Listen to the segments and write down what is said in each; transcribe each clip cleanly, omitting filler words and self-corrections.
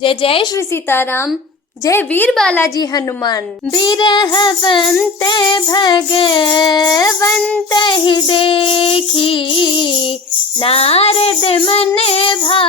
जय जय श्री सीताराम। जय वीर बालाजी हनुमान। बिरहवंत भगवंत ही देखी, नारद मन भा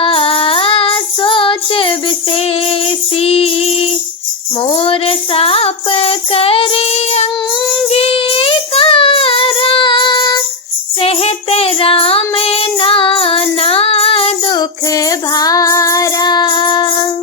सोच विशेषी। मोर साप करि अंगीकारा, सहत राम नाना दुख भारा।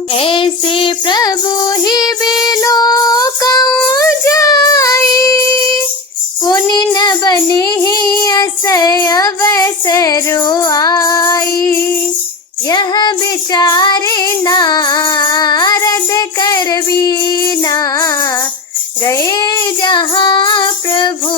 ऐसे प्रभु ही बिलोकउँ जाई, पुनि न बने ही असय अवसरो आई। यह विचारे नारद कर बीना, गए जहाँ प्रभु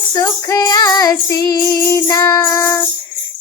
सुख आसीना।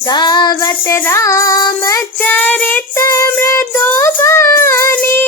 गावत रामचरित मृदुबानी,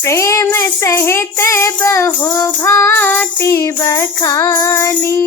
प्रेम सहित बहु भांति बखानी।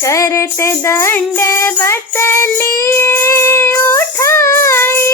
करत दंडवत लिए उठाई,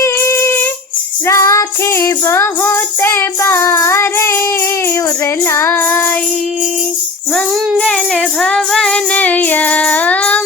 राखे बहुत बारे उरलाई। मंगल भवन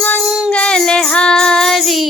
मंगलहारी,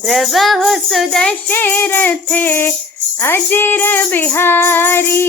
द्रवहु सुदशरथ अजर बिहारी।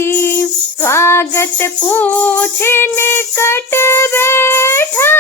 स्वागत पूछ निकट बैठा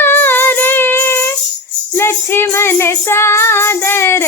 रे, लक्ष्मण सादर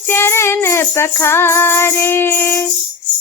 चरण पखारे।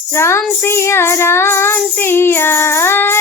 राम सिया राम सिया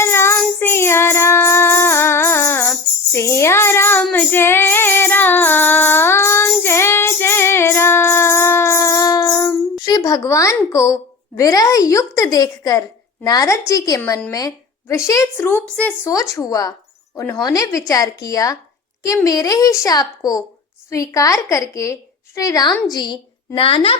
राम सिया राम, सिया राम जय राम जय जय राम। श्री भगवान को विरह युक्त देखकर नारद जी के मन में विशेष रूप से सोच हुआ। उन्होंने विचार किया कि मेरे ही शाप को स्वीकार करके श्री राम जी नाना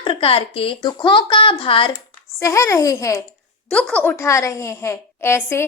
प्रकार के दुखों का भार सह रहे हैं, दुख उठा रहे हैं। ऐसे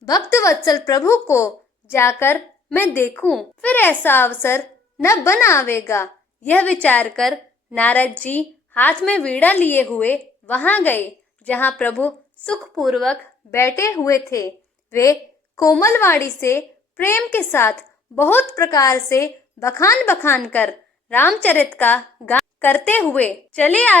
भक्त वत्सल प्रभु को जाकर मैं देखूं, फिर ऐसा अवसर न बन आवेगा। यह विचार कर नारद जी हाथ में वीणा लिए हुए वहां गए जहां प्रभु सुखपूर्वक बैठे हुए थे। वे कोमलवाणी से प्रेम के साथ बहुत प्रकार से बखान बखान कर रामचरित का गान करते हुए चले आ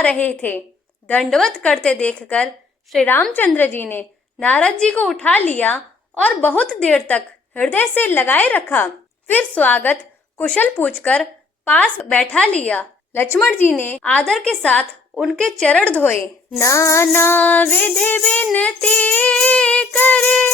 रहे थे। दंडवत करते देखकर श्री रामचंद्र जी ने नारद जी को उठा लिया और बहुत देर तक हृदय से लगाए रखा। फिर स्वागत कुशल पूछकर पास बैठा लिया। लक्ष्मण जी ने आदर के साथ उनके चरण धोए। नाना विधि विनती करे,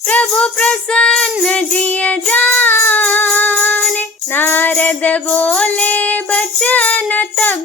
प्रभु प्रसन्न जिय जाने। नारद बोले बचन तब,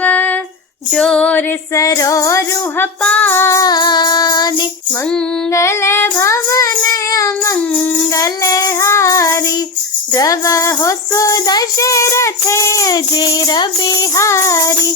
जोर सरोरुह पाने। मंगल भवन मंगलहारी, द्रवहु सुदशरथ अजर बिहारी।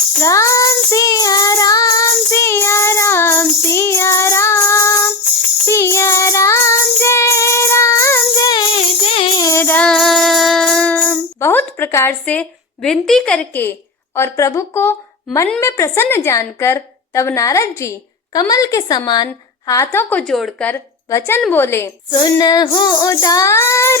राम सिया राम सिया राम सिया राम, सिया राम जय जय राम। बहुत प्रकार से विनती करके और प्रभु को मन में प्रसन्न जानकर तब नारद जी कमल के समान हाथों को जोड़कर वचन बोले। सुनहु उदार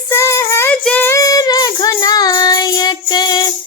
सहज रघुनायक,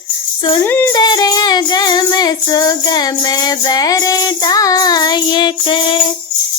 सुंदर अगम सुगम वरदायक।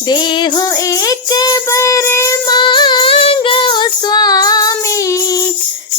देहु एक बर मांगो स्वामी,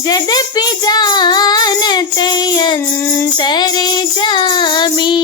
यद्यपि जानत अंतर जामी।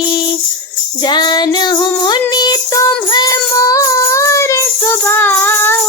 जानहु मुनि तुम मोर स्वभाव,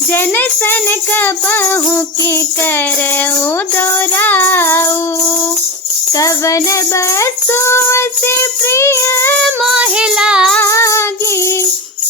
जन सन कबहु की करऊँ दोराऊ। कवन वस्तु से प्रिय मोहि लागी,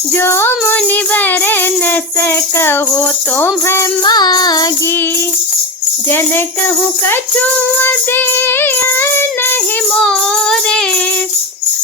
जो मुनि वर न सकहु तुम मागी। जन कहूँ कछु देय नहीं मोरे,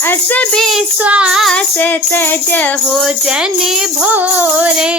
अस विश्वास तजहु जन भोरे।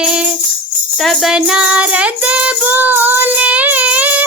तब नारद बोले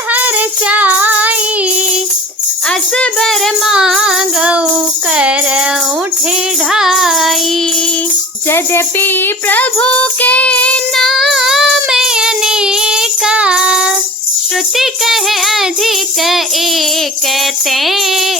हर्षाई, असबर मांगो कर उठे ढाई। यद्यपि प्रभु के नाम अनेका, श्रुति कहे अधिक एक ते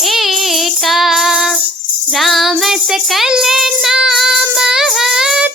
एका। राम सकल नाम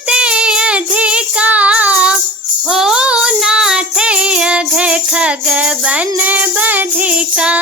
ते अधिका, हो नाथ अघ खग बन बधिका।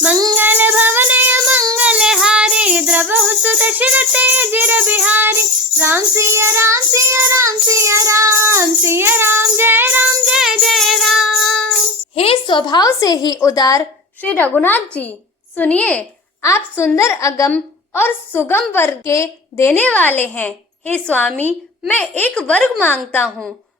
मंगल भवन मंगल हारी, द्रवहु सुत दशरथ अजिर बिहारी। राम सिया राम सिया राम सिया राम, सिया राम जय जय राम। हे स्वभाव से ही उदार श्री रघुनाथ जी, सुनिए, आप सुंदर अगम और सुगम वर्ग के देने वाले हैं। हे स्वामी, मैं एक वर्ग मांगता हूँ,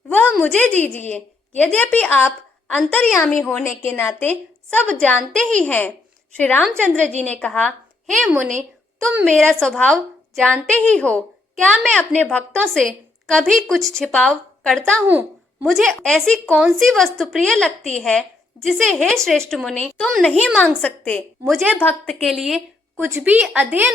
वह मुझे दीजिए। यद्यपि आप अंतर्यामी होने के नाते सब जानते ही हैं। श्री रामचंद्र जी ने कहा, हे मुनि, तुम मेरा स्वभाव जानते ही हो। क्या मैं अपने भक्तों से कभी कुछ छिपाव करता हूँ? मुझे ऐसी कौन सी वस्तु प्रिय लगती है जिसे हे श्रेष्ठ मुनि तुम नहीं मांग सकते? मुझे भक्त के लिए कुछ भी अदेय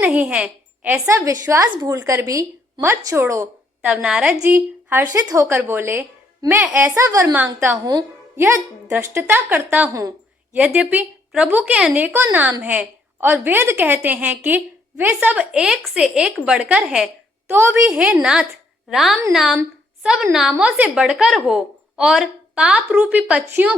नहीं है, ऐसा विश्वास भूलकर भी मत छोड़ो। तब नारद जी हर्षित होकर बोले, मैं ऐसा वर मांगता हूँ, यह दृष्टता करता हूँ। यद्यपि प्रभु के अनेकों नाम हैं और वेद कहते हैं कि वे सब एक से एक बढ़कर है, तो भी हे नाथ, राम नाम सब नामों से बढ़कर हो और पाप रूपी पक्षियों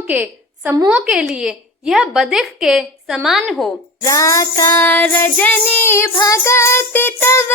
के समूह के लिए यह बदिख के समान हो। राका रजनी भगति तव,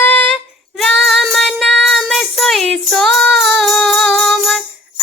राम नाम सोई सोम।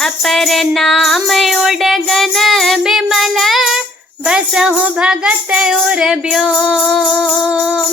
अपर नाम उडगन बिमल, बसहु भगत उर व्योम।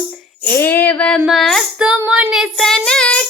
एवमस्तु मुनि सन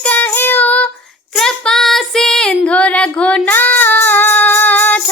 कह्यो, कृपा सिंधु रघुनाथ।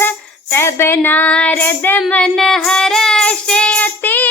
तब नारद मन हर्षयति,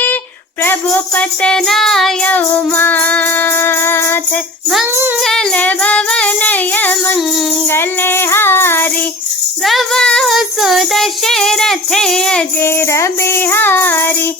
प्रभु पतनायउ माथ। मंगल भवनय मंगल हारी, द्रवहु सुत दशरथ अजिर बिहारी।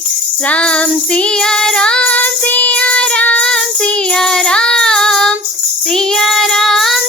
राम सिया राम सिया राम सिया राम, सिया राम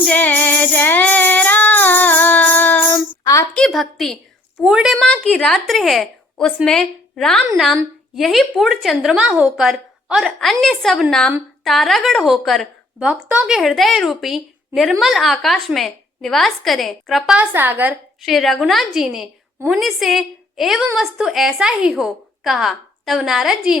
जय जय राम। आपकी भक्ति पूर्णिमा की रात्रि है, उसमें राम नाम यही पूर्ण चंद्रमा होकर और अन्य सब नाम तारागण होकर भक्तों के हृदय रूपी निर्मल आकाश में निवास करें। कृपा सागर श्री रघुनाथ जी ने मुनि से एवं वस्तु ऐसा ही हो कहा। तब नारद जी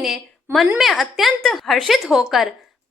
ने मन में अत्यंत हर्षित होकर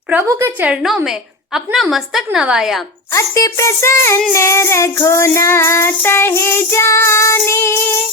प्रभु के चरणों में अपना मस्तक नवाया। अति प्रसन्न रघुनाथ ही जानी,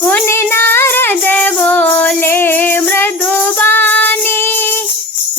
पुनि नारद बोले मृदुबानी।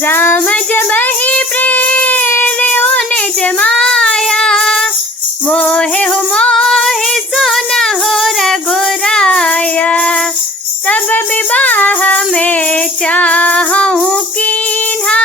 राम जब ही प्रेरणा निज माया, मोहे हो मोहि सुनहु रघुराया। तब विवाह में चाहूं कीन्हा,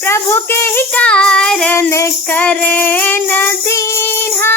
प्रभु के ही कारण करे न दीन्हा।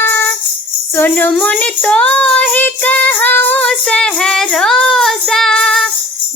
सुन मुनि तो ही कहूँ सहरोसा,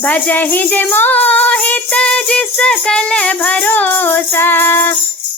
भजहि जे मोहित जिस सकल भरोसा।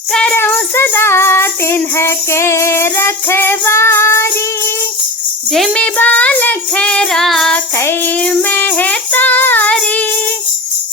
करहु सदा तिन्ह के रखवारी, जिमि बालक राखै महतारी।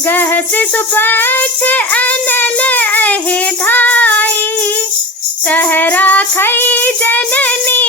गहस सुपथ अनल अहि धाई, सह राखै जननी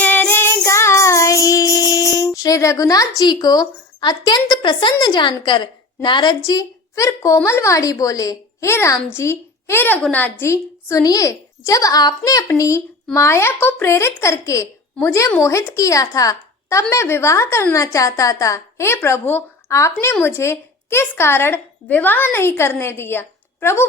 अरे गाई। श्री रघुनाथ जी को अत्यंत प्रसन्न जानकर नारद जी फिर कोमल वाणी बोले, हे राम जी, हे रघुनाथ जी, सुनिए, जब आपने अपनी माया को प्रेरित करके मुझे मोहित किया था, तब मैं विवाह करना चाहता था। हे प्रभु, आपने मुझे किस कारण विवाह नहीं करने दिया? प्रभु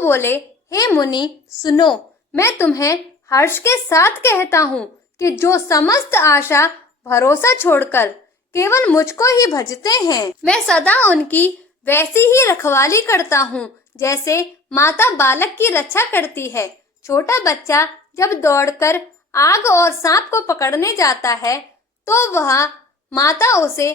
बोले, हे मुनि सुनो, मैं तुम्हें हर्ष के साथ कहता हूँ कि जो समस्त आशा भरोसा छोड़कर केवल मुझको ही भजते हैं, मैं सदा उनकी वैसी ही रखवाली करता हूँ जैसे माता बालक की रक्षा करती है। छोटा बच्चा जब दौड़कर आग और सांप को पकड़ने जाता है, तो वह माता उसे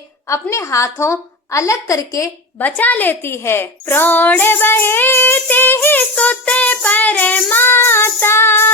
अपने हाथों अलग करके बचा लेती है। प्रौढ़ बहे तेहि सुत पर माता,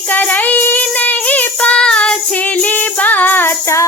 करई नहीं पाछिली बाता,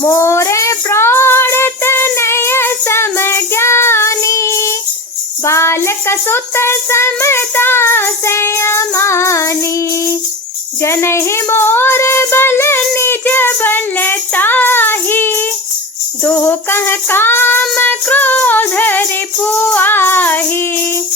मोरे प्रौढ़ तनय समज्ञानी, बालक सुत समता से अमानी, जनहि मोर बल निज बल ताही, दो कह काम क्रोध रिपु आही,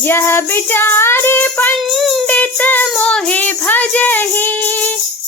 यह विचारी पंडित मोहि भजहि,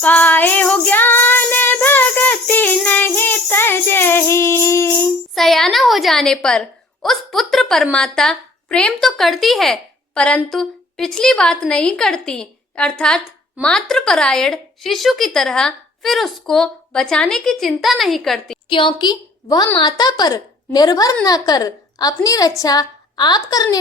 पाए हो ज्ञान भगति नहीं तजहि। सयाना हो जाने पर उस पुत्र पर माता प्रेम तो करती है परंतु पिछली बात नहीं करती, अर्थात मातृपरायण शिशु की तरह फिर उसको बचाने की चिंता नहीं करती, क्योंकि वह माता पर निर्भर न कर अपनी रक्षा आप करने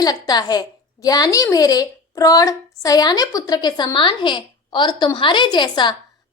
लगता है। ज्ञानी मेरे प्रौढ़ सयाने पुत्र के समान है और तुम्हारे जैसा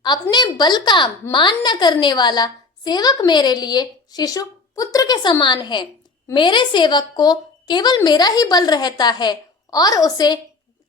अपने बल का मान न करने वाला सेवक मेरे लिए शिशु पुत्र के समान है। मेरे सेवक को केवल मेरा ही बल रहता है और उसे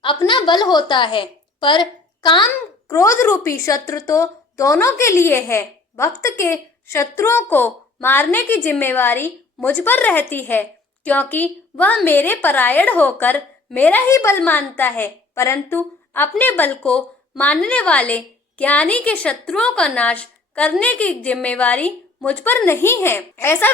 अपना बल होता है, पर काम क्रोध रूपी शत्रु तो दोनों के लिए है। भक्त के शत्रुओं को मारने की जिम्मेवारी मुझ पर रहती है, क्योंकि वह मेरे परायण होकर मेरा ही बल मानता है, परंतु अपने बल को मानने वाले ज्ञानी के शत्रुओं का नाश करने की जिम्मेवारी मुझ पर नहीं है। ऐसा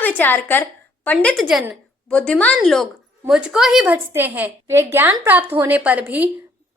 विचार कर पंडित जन बुद्धिमान लोग मुझको ही भजते हैं। वे ज्ञान प्राप्त होने पर भी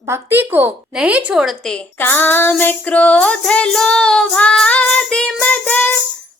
भक्ति को नहीं छोड़ते। काम क्रोध लोभादि मद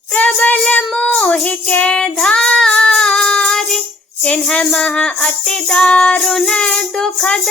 प्रबल मोह के धारि, तिन्ह मह अति दारुण दुखद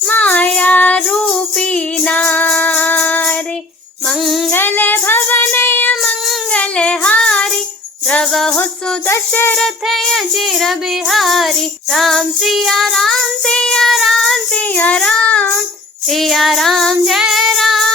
माया रूपी नारी, मंगल भवनय मंगल हारी, द्रवहु सुदशरथ अजिर बिहारी, राम सिया राम सिया राम सिया राम, सिया राम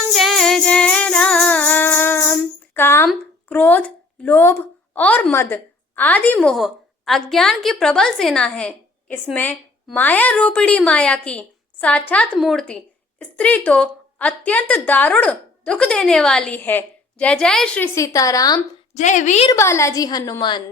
जय जय राम। काम, क्रोध, लोभ और मद आदि मोह अज्ञान की प्रबल सेना है। इसमें माया रूपिणी माया की साक्षात मूर्ति स्त्री तो अत्यंत दारुण दुख देने वाली है। जय जय श्री सीताराम, जय वीर बालाजी हनुमान।